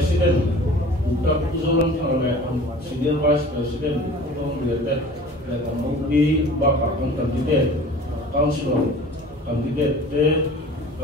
President Dr. Zoran Tharale Senior Vice President Dong Liete dan Mudi Bakar Candidate Councilor Candidate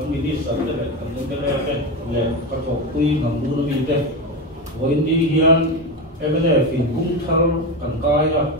Minister dan Candidate le Katok Kui Ngambu Nite Windi Hian MLF in Bungthar Kankaya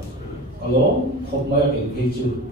Alo Khopmaya Keju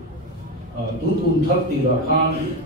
Tutun Thati Rahan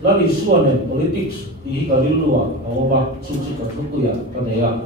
Lali Suane Politics di Kalilua Awa Suci Katukuya Kanaya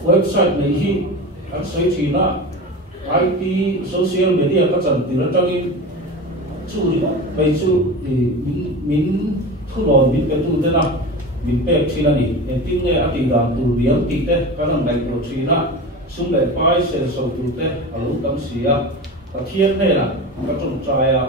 website này các xây chỉ là IT social media các sản phẩm trong cái chủ gì đó bây giờ thì mình thu đòn mình cái thu thế nào mình bẻ chỉ là gì tiếng nghe ở tiền đàn từ biển tít đấy các thằng này của chỉ là xung lại phải sẽ sầu từ đấy ở lúc tâm sĩ à và thiên này là các trong trai à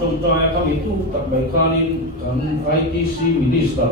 trong trai các itu tak baik kali kan ITC Minister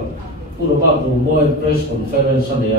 Purba Rumbo Press Conference này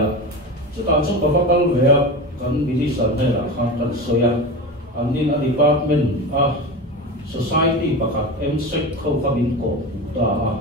chúng ta bakal về kan Minister này là kan soya anin a department society bakat MSEC khâu kabin ko ta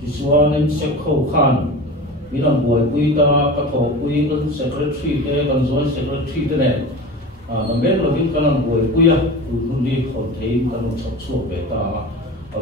tisuan MSEC khâu khan bilang buai pui ta katho pui kan secretary te kan joint secretary te ne namben lovin kan buai pui a undi khon thei kan chok chok be ta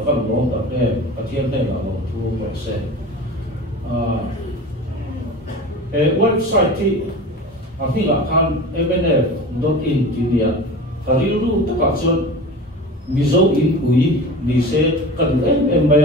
kan long ta te pathian ne la long thu mo se website ti api la kan mnf.in ti ya karilu ta ka chon mizo in ui ni se kan em ba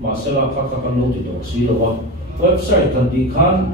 ma se la ka kan lo ti do si lo website kan di kan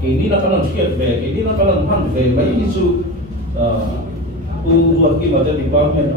ke ni la kan fiat ve ke ni la kan han ve mai ni chu buat kita jadi department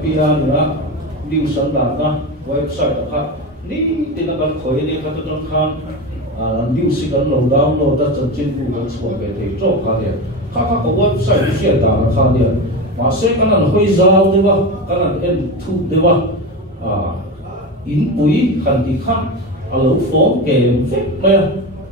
PR na news na website ka ni tinagal ko ini kata kan news kan lo download ta chin ku kan so be te to ka dia ka website share da ka dia ma se kan hoi zao de ba kan en thu de ba in pui kan di kan alo phone game phép me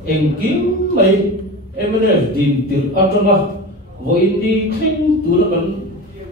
en kim mai MNF din til atona voi di kling tu na kan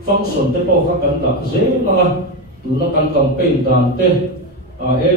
function te po ka kan da ze la tu na kan campaign dan te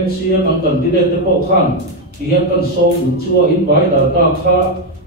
MC kan candidate te po khan hian kan so chu invite da ta kha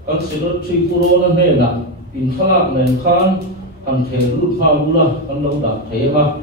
kan secretary puro na ne na in khalak nen khan an the ru pha bula kan lo da the ma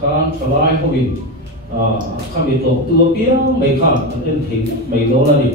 khan chalai ho bin kami to tu pia mai khan an the mai lo na ni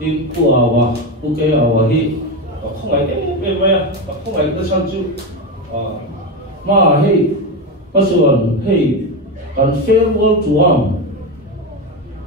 in ku awa ku ke awa hi không phải cái về không phải cái sản xuất mà hay bác sĩ hay còn farewell to am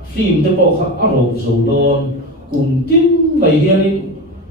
phim để bảo khắc áo dầu đòn cùng tin mấy hiện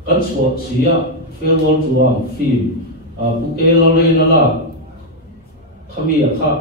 còn số gì à farewell to am phim bút kê lo lên là kami khắc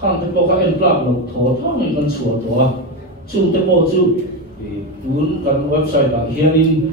khang để bảo khắc em plug nó thổi thang mình còn số đó chú để bảo chú muốn cần website là hiện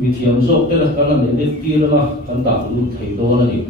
vì thiam dọc thế là cái là để kia là cái đạo luôn thầy đó là gì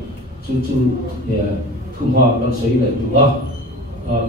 chú thùng hoa cái sấy này đúng không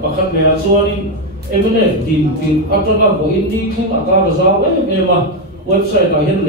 và khác này cho nên em này tìm áp dụng các bộ in đi khi mà các giáo em mà website là hiện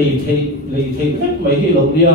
lấy thầy hết mấy cái lâu nha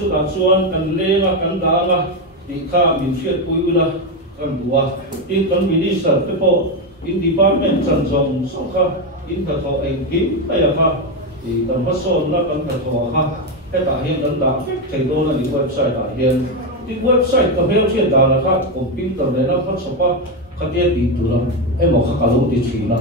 chú đã cho cần lên là cần đá là thì cả mình phiền cuối là cần đùa tin cần minister cái bộ in department sản dụng sau khi in thật họ anh kiếm hay là sao thì tầm phát sôn là cần phải thỏa ha cái tại hiện tận đạo thầy đô là những website tại hiện cái website tập hiệu chuyện đạo là khác cũng pin tầm đấy là phát sốt pa cái tiền đi từ là em một cái lô thì chỉ là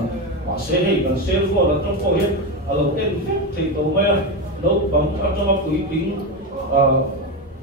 mà sẽ hay cần sẽ vô là trong phố hiện lô em thầy đô mấy lô bằng ở trong quý pin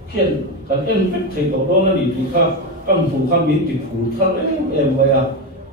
hiện cần em thầy đô đó là gì thì khác căn phủ căn biến thì phủ thân em vậy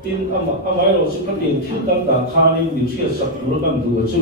tin âm ấy rồi sẽ phát triển thiết đang đả kha nên điều kiện sập nó bằng vừa chứ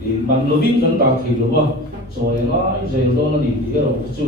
thì mình lo biết cần đả thì rồi rồi nó giờ đó nó đi rồi chứ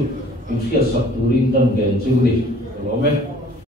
điều kiện sập tủ rin cần để chứ gì rồi mấy